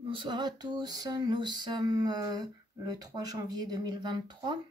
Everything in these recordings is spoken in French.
Bonsoir à tous, nous sommes le 3 janvier 2023.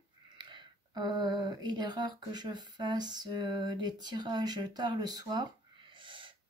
Il est rare que je fasse des tirages tard le soir,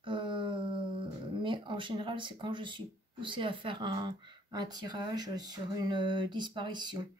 mais en général c'est quand je suis poussée à faire un tirage sur une disparition.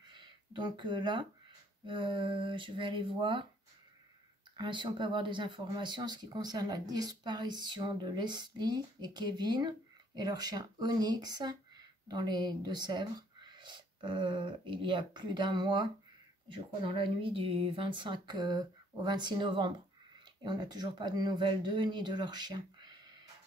Donc là, je vais aller voir si on peut avoir des informations en ce qui concerne la disparition de Leslie et Kevin et leur chien Onyx dans les Deux-Sèvres. Il y a plus d'un mois, je crois dans la nuit du 25 au 26 novembre. Et on n'a toujours pas de nouvelles d'eux ni de leur chien.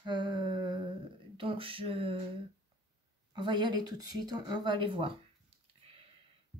Donc on va y aller tout de suite, on va aller voir.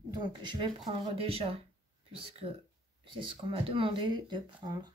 Donc je vais prendre déjà, puisque c'est ce qu'on m'a demandé, de prendre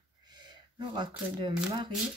l'oracle de Marie.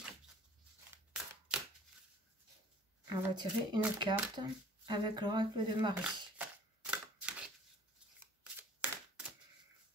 On va tirer une carte avec l'oracle de Marie.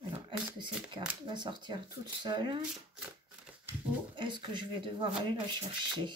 Alors, est-ce que cette carte va sortir toute seule ou est-ce que je vais devoir aller la chercher?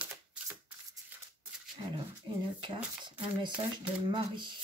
Alors, une carte, un message de Marie.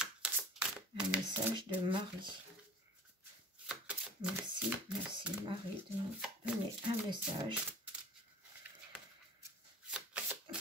Un message de Marie. Merci, merci Marie de nous donner un message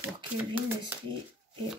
pour Kevin, Leslie et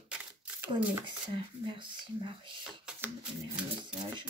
Onyx. Merci Marie de me donner un message.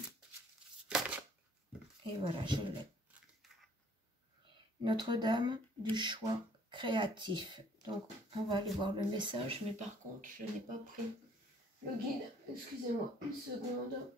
Et voilà, je l'ai. Notre-Dame du choix créatif. Donc, on va aller voir le message, mais par contre, je n'ai pas pris le guide. Excusez-moi une seconde.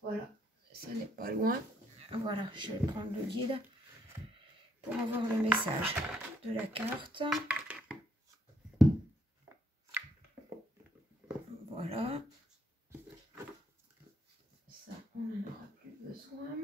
Voilà, ça n'est pas loin. Voilà, je vais prendre le guide pour avoir le message de la carte. Voilà. Ça, on n'en aura plus besoin.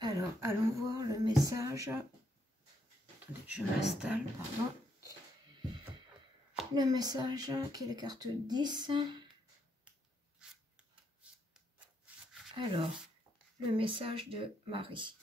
Alors, allons voir le message. Attendez, je m'installe, pardon. Le message qui est la carte 10. Alors, le message de Marie.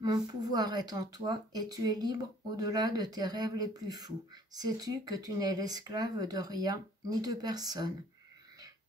Mon pouvoir est en toi et tu es libre au-delà de tes rêves les plus fous. Sais-tu que tu n'es l'esclave de rien ni de personne?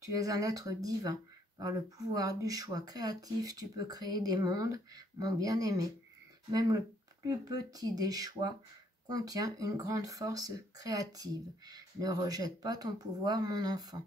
Tu es un être divin. Par le pouvoir du choix créatif, tu peux créer des mondes, mon bien-aimé. Même le plus petit des choix contient une grande force créative. Ne rejette pas ton pouvoir, mon enfant.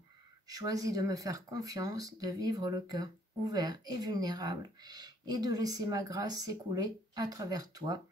Choisis de me faire confiance, de vivre le cœur ouvert et vulnérable, et de laisser ma grâce s'écouler à travers toi,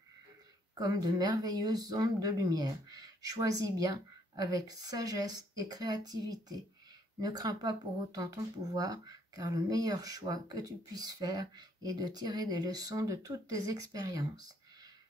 comme de merveilleuses ondes de lumière. Choisis bien avec sagesse et créativité. Ne crains pas pour autant ton pouvoir, car le meilleur choix que tu puisses faire est de tirer des leçons de toutes tes expériences.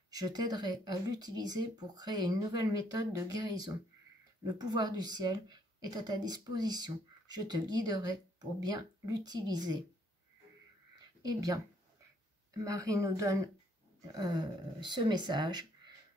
Je t'aiderai à l'utiliser pour créer une nouvelle méthode de guérison. Le pouvoir du ciel est à ta disposition. Je te guiderai pour bien l'utiliser. Eh bien, Marie nous donne ce message,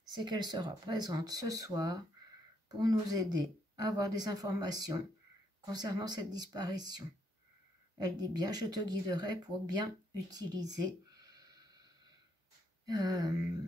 c'est qu'elle sera présente ce soir pour nous aider à avoir des informations concernant cette disparition. Elle dit bien, je te guiderai pour bien utiliser. Ne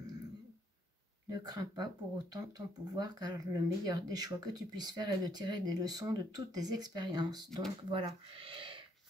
crains pas pour autant ton pouvoir, car le meilleur des choix que tu puisses faire est de tirer des leçons de toutes tes expériences. Donc voilà,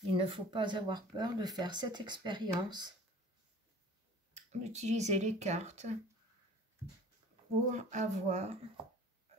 il ne faut pas avoir peur de faire cette expérience, d'utiliser les cartes pour avoir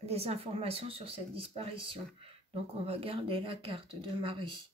des informations sur cette disparition. Donc on va garder la carte de Marie.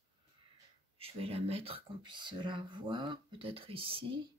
Je vais la mettre qu'on puisse la voir, peut-être ici.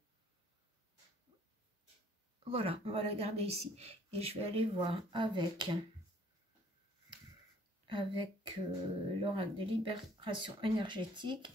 Voilà, on va la garder ici. Et je vais aller voir avec l'oracle de libération énergétique.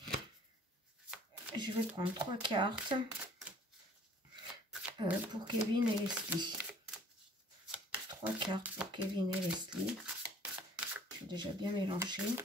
Je vais prendre 3 cartes pour Kevin et Leslie. 3 cartes pour Kevin et Leslie. Je vais déjà bien mélanger.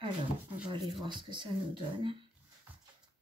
Alors, on va aller voir ce que ça nous donne.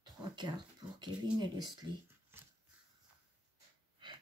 3 cartes pour Kevin et Leslie.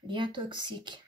Lien toxique.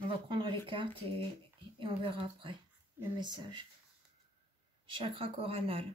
On va prendre les cartes et on verra après le message. Chakra coronal.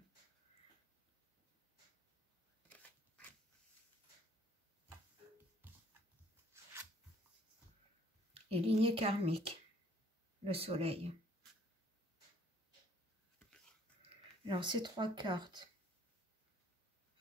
Et lignée karmique. le soleil. Alors, ces 3 cartes,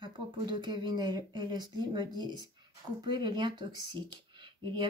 à propos de Kevin et Leslie, me disent couper les liens toxiques. Il y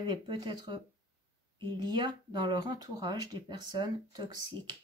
a dans leur entourage des personnes toxiques,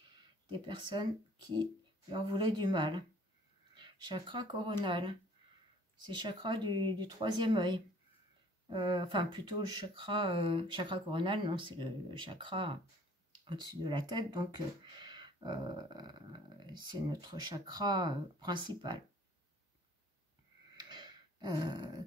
des personnes qui leur voulaient du mal. Chakra coronal, c'est chakra du 3e œil. Enfin, plutôt le chakra coronal, non, c'est le chakra au-dessus de la tête, donc c'est notre chakra principal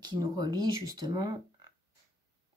qui nous relie justement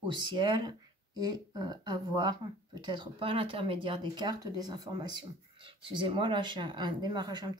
au ciel et avoir peut-être par l'intermédiaire des cartes des informations. Excusez-moi, là j'ai un démarrage un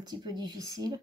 petit peu difficile.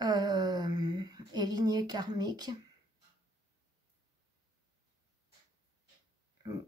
Et lignée karmique.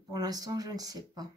Pour l'instant, je ne sais pas.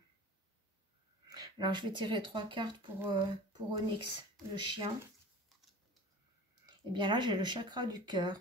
Alors, je vais tirer 3 cartes pour Onyx, le chien. Et bien là, j'ai le chakra du cœur.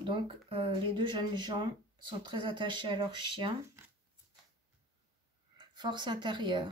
Donc, les 2 jeunes gens sont très attachés à leur chien. Force intérieure.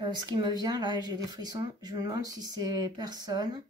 Ce qui me vient, là, j'ai des frissons, je me demande si ces personnes,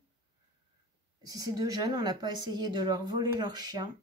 si ces 2 jeunes, on n'a pas essayé de leur voler leur chien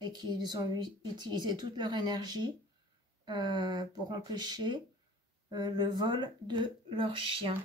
et qu'ils ont utilisé toute leur énergie pour empêcher le vol de leur chien.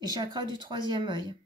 Et chakra du 3e œil.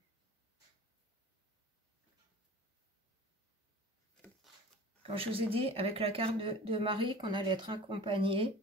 Quand je vous ai dit avec la carte de Marie qu'on allait être accompagné,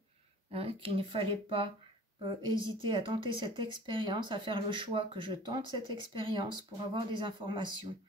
hein, qu'il ne fallait pas hésiter à tenter cette expérience, à faire le choix que je tente cette expérience pour avoir des informations.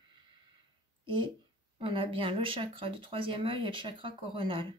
Et on a bien le chakra du 3e œil et le chakra coronal.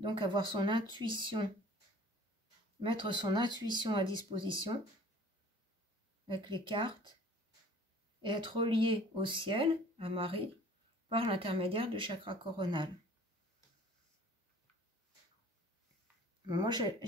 Donc avoir son intuition, mettre son intuition à disposition avec les cartes et être relié au ciel, à Marie, par l'intermédiaire du chakra coronal. Moi, j'ai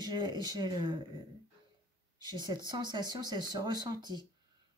cette sensation, c'est ce ressenti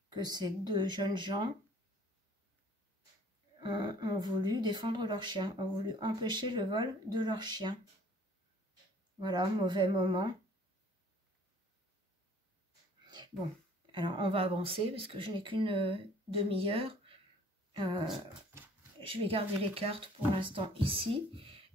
que ces 2 jeunes gens ont voulu défendre leur chien, ont voulu empêcher le vol de leur chien. Voilà, mauvais moment. Bon, alors on va avancer parce que je n'ai qu'une demi-heure. Je vais garder les cartes pour l'instant ici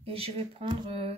et je vais prendre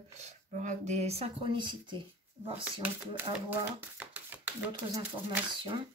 des synchronicités, voir si on peut avoir d'autres informations.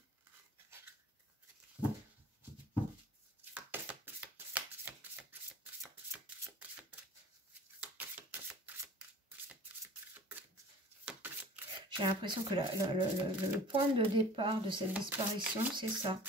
J'ai l'impression que le point de départ de cette disparition, c'est ça.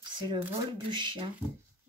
C'est le vol du chien.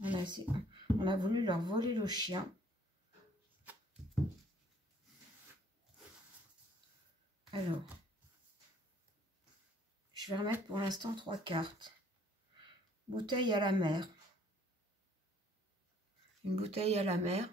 On a voulu leur voler le chien. Alors, je vais remettre pour l'instant 3 cartes. Bouteille à la mer. Une bouteille à la mer.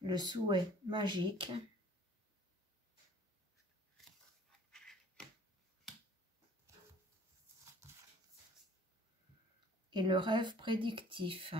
Le souhait magique. Et le rêve prédictif.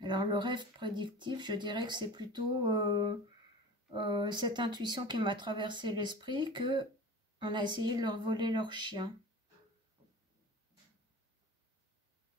Alors le rêve prédictif, je dirais que c'est plutôt cette intuition qui m'a traversé l'esprit que on a essayé de leur voler leur chien.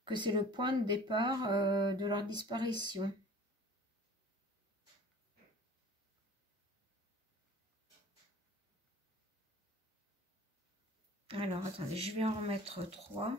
Que c'est le point de départ de leur disparition. Alors, attendez, je vais en remettre 3.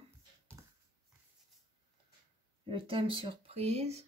Le thème surprise.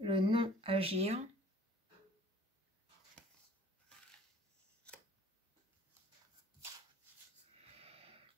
Le non-agir.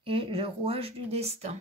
Et le rouage du destin.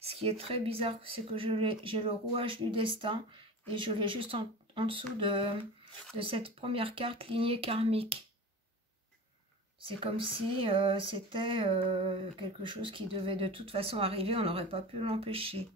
Ce qui est très bizarre, c'est que j'ai le rouage du destin et je l'ai juste en dessous de cette première carte lignée karmique. C'est comme si c'était quelque chose qui devait de toute façon arriver, on n'aurait pas pu l'empêcher.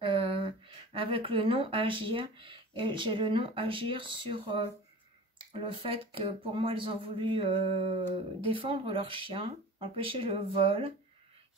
Avec le non agir, et j'ai le non agir sur le fait que pour moi ils ont voulu défendre leur chien, empêcher le vol.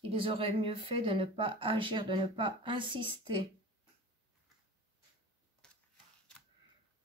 Ils auraient mieux fait de ne pas agir, de ne pas insister.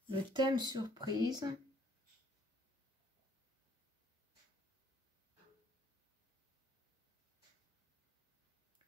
Le thème surprise.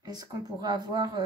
Est-ce qu'on pourra avoir,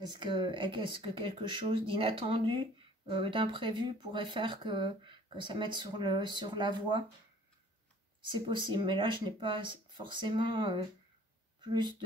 est-ce que quelque chose d'inattendu, d'imprévu pourrait faire que ça mette sur la voie? C'est possible, mais là je n'ai pas forcément plus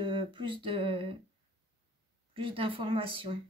d'informations.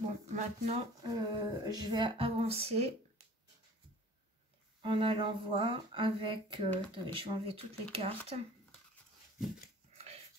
Bon, maintenant je vais avancer en allant voir avec... attendez, je vais enlever toutes les cartes.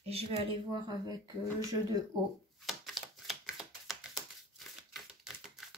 Et je vais aller voir avec le jeu de haut.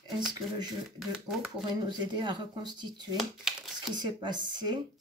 Est-ce que le jeu de haut pourrait nous aider à reconstituer ce qui s'est passé?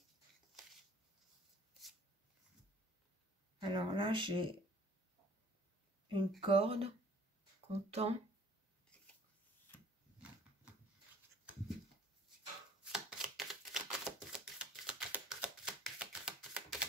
Alors là, j'ai une corde qu'on tend.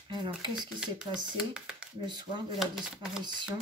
Alors, qu'est-ce qui s'est passé le soir de la disparition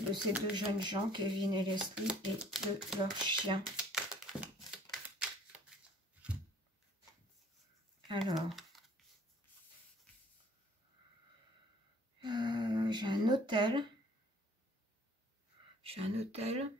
de ces deux jeunes gens, Kevin et Leslie, et de leur chien? Alors, j'ai un hôtel. J'ai un hôtel.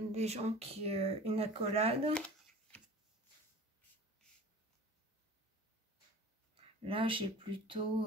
Des gens qui... une accolade. Là, j'ai plutôt...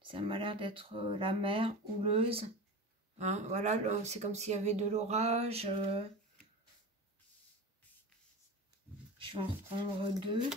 ça m'a l'air d'être la mer houleuse. Hein, voilà, c'est comme s'il y avait de l'orage. Je vais en reprendre deux.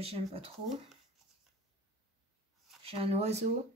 J'aime pas trop. J'ai un oiseau.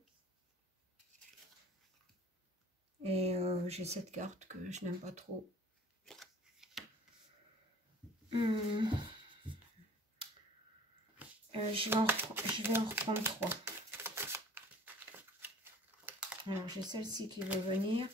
Et j'ai cette carte que je n'aime pas trop. Je vais en reprendre trois. Alors, j'ai celle-ci qui veut venir.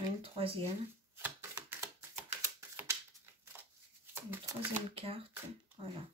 Une troisième. Une troisième carte. Voilà.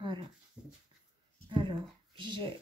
Voilà. Alors, j'ai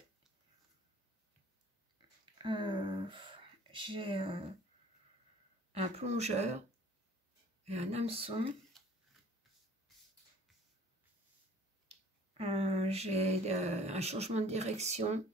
un plongeur et un hameçon. J'ai un changement de direction.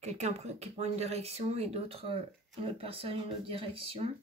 Quelqu'un qui prend une direction et une autre personne une autre direction.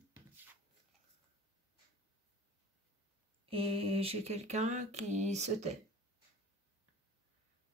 Et j'ai quelqu'un qui se tait.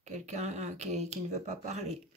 Quelqu'un qui ne veut pas parler.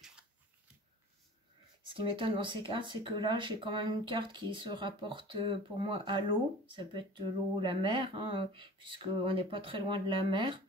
Ce qui m'étonne dans ces cartes, c'est que là, j'ai quand même une carte qui se rapporte pour moi à l'eau. Ça peut être l'eau ou la mer, hein, puisqu'on n'est pas très loin de la mer.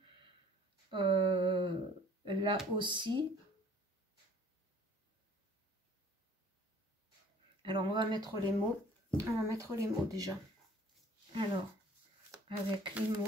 Là aussi. Alors, on va mettre les mots. On va mettre les mots déjà. Alors, avec les mots.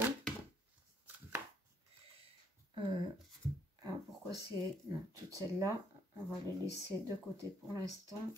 Alors, pourquoi c'est... Non, toutes celles-là. On va les laisser de côté pour l'instant.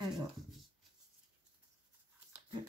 Alors,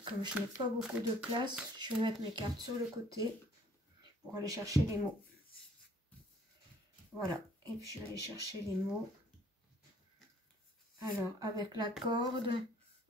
comme je n'ai pas beaucoup de place, je vais mettre mes cartes sur le côté pour aller chercher les mots. Voilà, et puis je vais aller chercher les mots. Alors, avec la corde,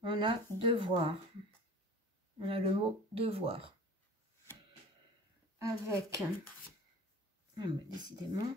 on a devoir. On a le mot devoir. Avec, décidément,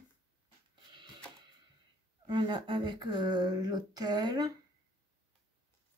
on a avec l'hôtel,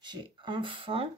j'ai enfant.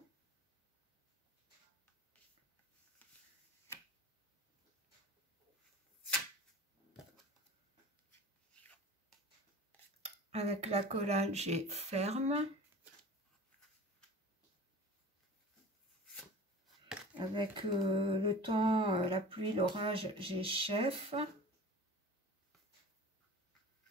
Avec l'accolade, j'ai ferme. Avec le temps, la pluie, l'orage, j'ai chef.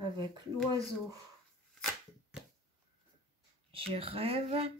Avec l'oiseau, j'ai rêve.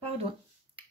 Pardon.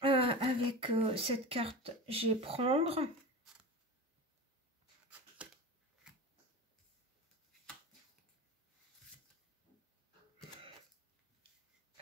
Avec cette carte, j'ai prendre.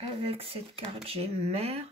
Avec cette carte, j'ai mère.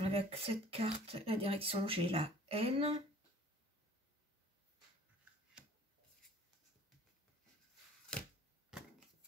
Avec cette carte, la direction, j'ai la haine.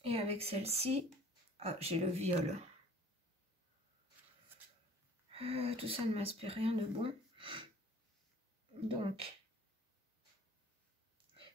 Et avec celle-ci, j'ai le viol. Tout ça ne m'inspire rien de bon. Donc,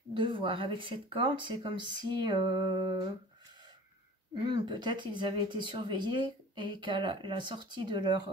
devoir avec cette corde, c'est comme si peut-être ils avaient été surveillés et qu'à la sortie de leur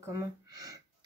comment,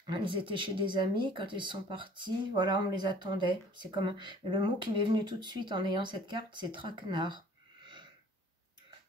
ils étaient chez des amis, quand ils sont partis, voilà, on les attendait. C'est comme le mot qui m'est venu tout de suite en ayant cette carte, c'est traquenard.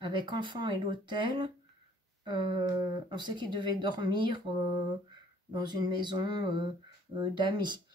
Avec enfant et l'hôtel, on sait qu'ils devaient dormir dans une maison d'amis.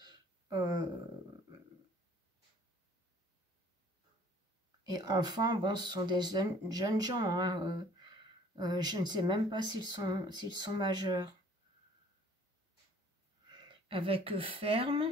Et enfants, bon, ce sont des jeunes gens, hein, je ne sais même pas s'ils sont majeurs. Avec ferme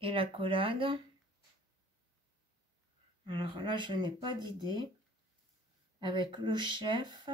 et la collade. Alors là, je n'ai pas d'idée. Avec le chef,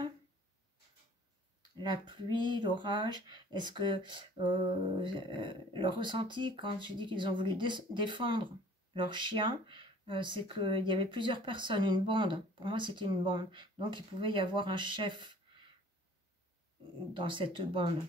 la pluie, l'orage. Est-ce que le ressenti quand j'ai dit qu'ils ont voulu défendre leur chien, c'est qu'il y avait plusieurs personnes, une bande. Pour moi, c'était une bande. Donc, il pouvait y avoir un chef dans cette bande.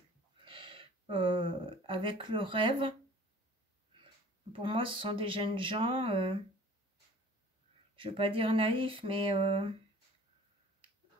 Avec le rêve, pour moi, ce sont des jeunes gens, je ne veux pas dire naïfs, mais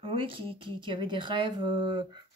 oui, qui avaient des rêves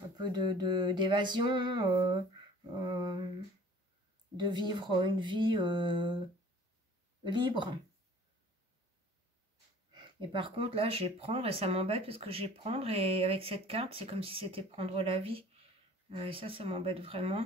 un peu d'évasion, de vivre une vie libre. Et par contre, là, je vais prendre, et ça m'embête parce que je vais prendre, et avec cette carte, c'est comme si c'était prendre la vie. Et ça m'embête vraiment.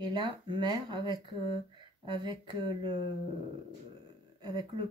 Et là, mère avec le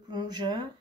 plongeur.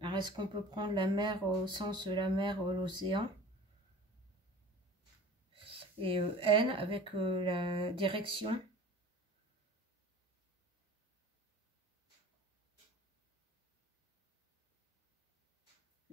Alors, est-ce qu'on peut prendre la mer au sens de la mer, l'océan? Et N avec la direction.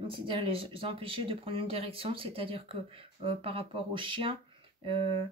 C'est-à-dire les empêcher de prendre une direction, c'est-à-dire que par rapport au chien, c'est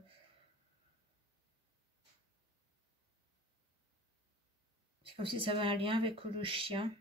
comme si ça avait un lien avec le chien.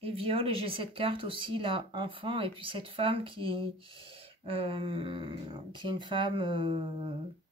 Et viol, et j'ai cette carte aussi, là, enfant, et puis cette femme qui est une femme,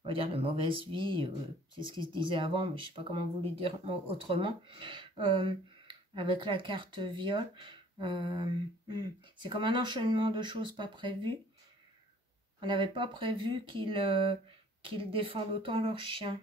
on va dire, de mauvaise vie, c'est ce qui se disait avant, mais je ne sais pas comment vous le dire autrement, avec la carte viol. C'est comme un enchaînement de choses pas prévues. On n'avait pas prévu qu'ils défendent autant leur chien.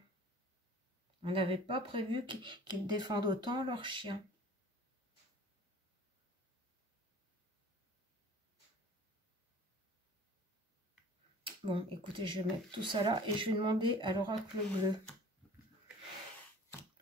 On n'avait pas prévu qu'ils défendent autant leur chien. Bon, écoutez, je vais mettre tout ça là et je vais demander à l'oracle bleu.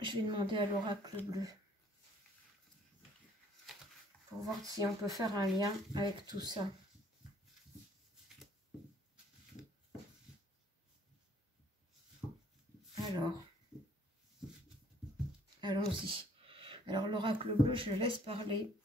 Je vais demander à l'oracle bleu. Pour voir si on peut faire un lien avec tout ça. Alors, allons-y. Alors, l'oracle bleu, je le laisse parler.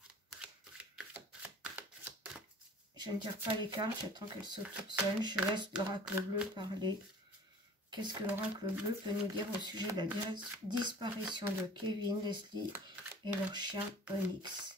Je ne tire pas les cartes, j'attends qu'elles sautent toutes seules. Je laisse l'oracle bleu parler. Qu'est-ce que l'oracle bleu peut nous dire au sujet de la disparition de Kevin, Leslie et leur chien Onyx?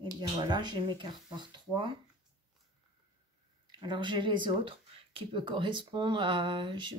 Eh bien voilà, j'ai mes cartes par 3. Alors j'ai les autres. qui peut correspondre à, je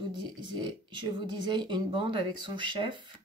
vous disais, une bande avec son chef.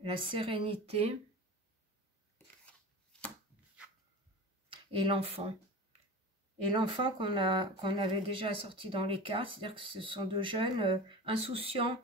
La sérénité et l'enfant. Et l'enfant qu'on avait déjà sorti dans les cartes, c'est-à-dire que ce sont deux jeunes insouciants,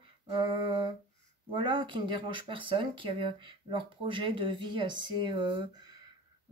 voilà, qui ne dérangent personne, qui avaient leur projet de vie assez,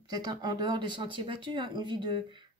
peut-être en dehors des sentiers battus, hein, une vie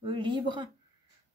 libre,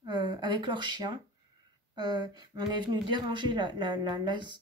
avec leur chien. On est venu déranger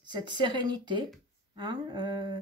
cette sérénité, hein,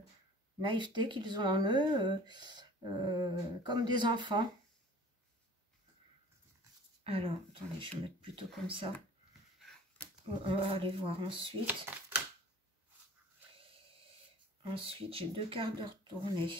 naïveté qu'ils ont en eux, comme des enfants. Alors, attendez, je vais mettre plutôt comme ça. On va aller voir ensuite. Ensuite, j'ai 2 cartes de retourner.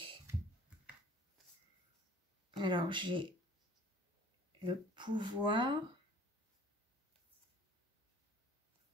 Alors, j'ai le pouvoir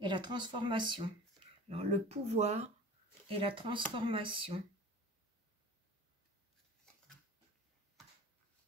et la transformation. Alors, le pouvoir et la transformation.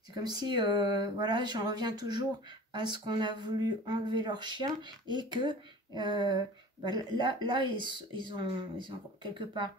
C'est comme si, voilà, j'en reviens toujours à ce qu'on a voulu enlever leur chien et que là ils ont quelque part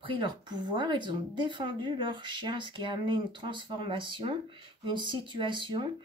pris leur pouvoir, ils ont défendu leur chien, ce qui a amené une transformation, une situation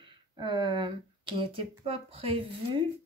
qui n'était pas prévue.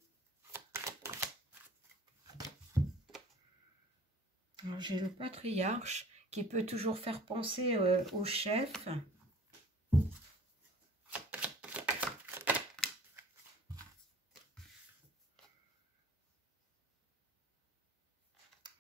J'ai le patriarche qui peut toujours faire penser au chef.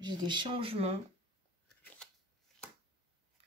J'ai des changements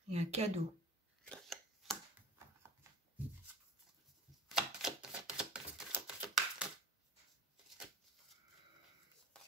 et un cadeau.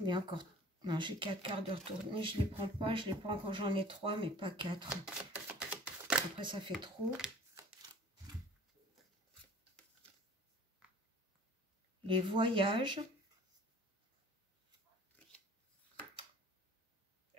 Mais encore, non, j'ai 4 cartes de retourner, je ne les prends pas, je les prends quand j'en ai 3, mais pas 4. Après, ça fait trop. Les voyages.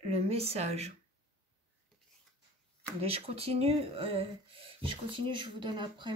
Le message. Allez, je continue, je vous donne après.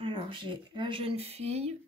Alors, j'ai la jeune fille,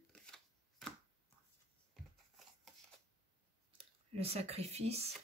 le sacrifice,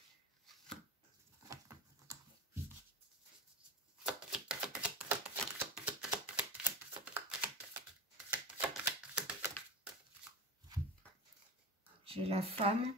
j'ai la femme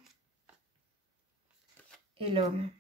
et l'homme.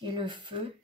Et le feu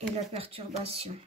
et la perturbation.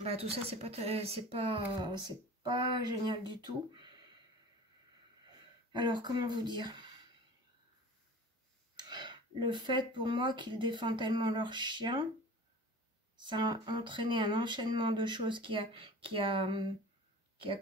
Bah, tout ça, c'est pas génial du tout. Alors, comment vous dire? Le fait pour moi qu'ils défendent tellement leur chien, ça a entraîné un enchaînement de choses qui a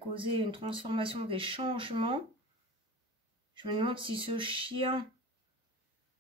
causé une transformation, des changements. Je me demande si ce chien,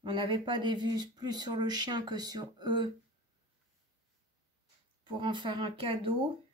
on n'avait pas des vues plus sur le chien que sur eux pour en faire un cadeau.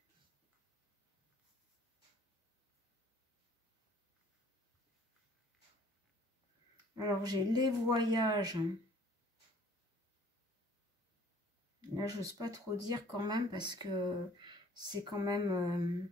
Alors j'ai les voyages. Là, je n'ose pas trop dire quand même parce que c'est quand même...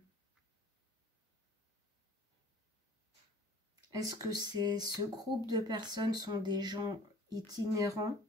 Est-ce que ce groupe de personnes sont des gens itinérants?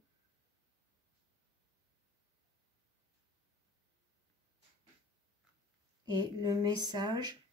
Et le message,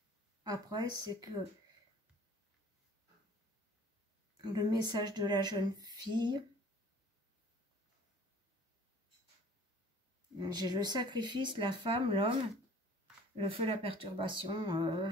après, c'est que le message de la jeune fille, j'ai le sacrifice, la femme, l'homme, le feu, la perturbation.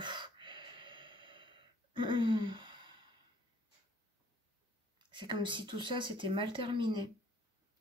C'est comme si tout ça, c'était mal terminé.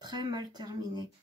Très mal terminé.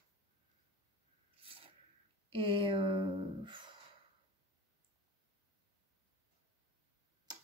Et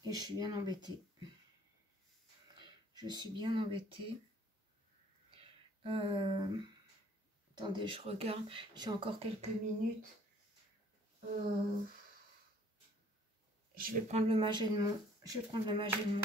je suis bien embêtée. Je suis bien embêtée. Attendez, je regarde. J'ai encore quelques minutes. Je vais prendre le Magénemon. Je vais prendre le Magénemon.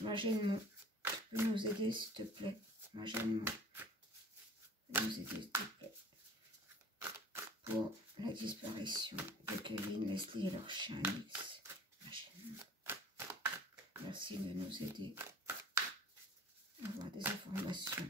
Magénemon, tu peux nous aider, s'il te plaît. Magénemon, nous aider, s'il te plaît. Pour la disparition de Kevin, Leslie et leur chien Nix. Magénemon. Merci de nous aider à avoir des informations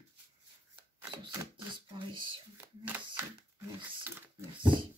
sur cette disparition. Merci, merci, merci.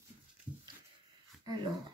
Alors,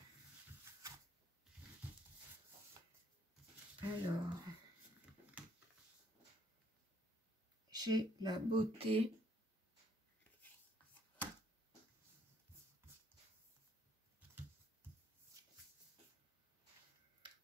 j'ai la beauté,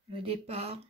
le départ,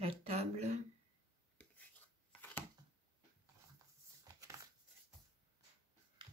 la table,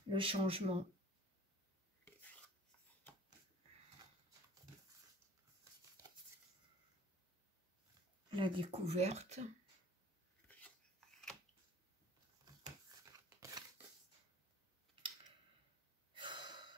le changement, la découverte,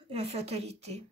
la fatalité.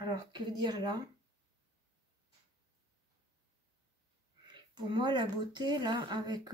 Alors, que dire là? Pour moi, la beauté, là, avec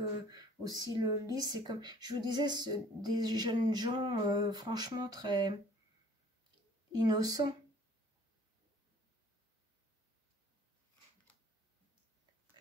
aussi le lit, c'est comme... Je vous disais, des jeunes gens, franchement, très innocents.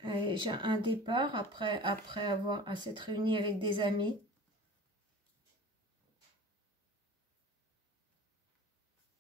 J'ai un départ après avoir à s'être réunie avec des amis.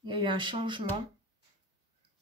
Il y a eu un changement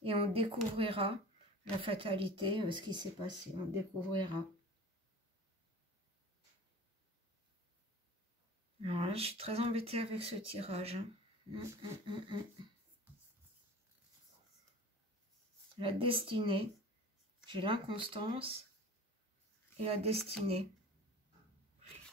et on découvrira la fatalité, ce qui s'est passé. On découvrira. Alors là, je suis très embêtée avec ce tirage. Hein. La destinée. J'ai l'inconstance et la destinée.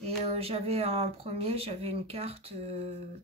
Et j'avais en premier, j'avais une carte, je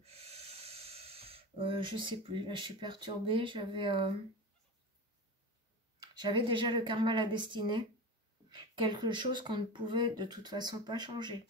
sais plus, là je suis perturbée, j'avais déjà le karma, la destinée, quelque chose qu'on ne pouvait de toute façon pas changer,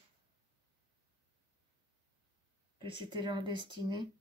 que c'était leur destinée.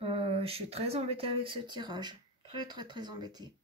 Je suis très embêtée avec ce tirage, très embêtée.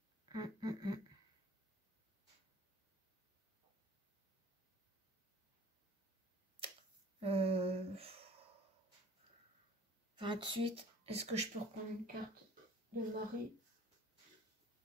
28, est-ce que je peux reprendre une carte de Marie?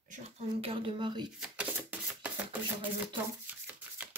Je vais reprendre une carte de Marie. J'espère que j'aurai le temps.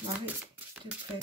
Marie, s'il te plaît,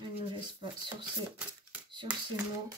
ne nous laisse pas sur ces mots,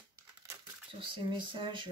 sur ces messages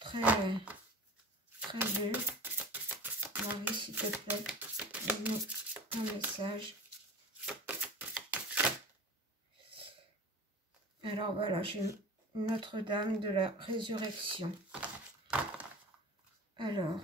très vus. Marie, s'il te plaît, donne-nous un message. Alors voilà, j'ai Notre-Dame de la Résurrection. Alors,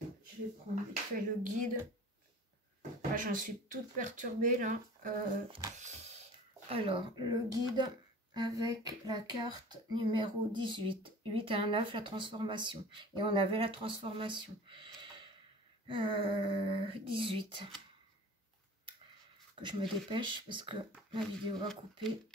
je vais prendre vite fait le guide. Ah, j'en suis toute perturbée là. Alors, le guide avec la carte numéro 18. 8 à 9, la transformation. Et on avait la transformation. 18. Que je me dépêche parce que la vidéo va couper.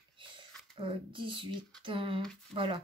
18. Voilà.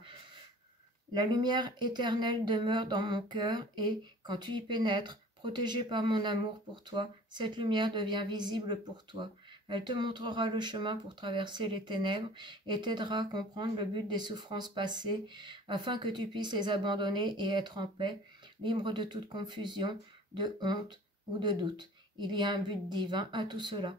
La lumière éternelle demeure dans mon cœur et, quand tu y pénètres, protégé par mon amour pour toi, cette lumière devient visible pour toi. Elle te montrera le chemin pour traverser les ténèbres et t'aidera à comprendre le but des souffrances passées, afin que tu puisses les abandonner et être en paix, libre de toute confusion, de honte ou de doute. Il y a un but divin à tout cela.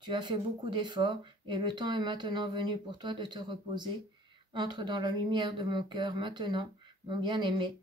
Tu as fait beaucoup d'efforts et le temps est maintenant venu pour toi de te reposer. Entre dans la lumière de mon cœur maintenant, mon bien-aimé,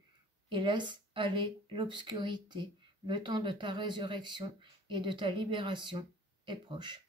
et laisse aller l'obscurité. Le temps de ta résurrection et de ta libération est proche.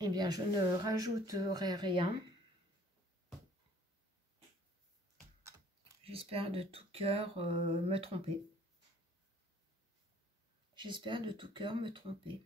Eh bien, je ne rajouterai rien. J'espère de tout cœur me tromper. J'espère de tout cœur me tromper.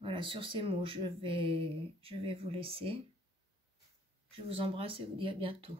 Voilà, sur ces mots, je vais vous laisser. Je vous embrasse et vous dis à bientôt.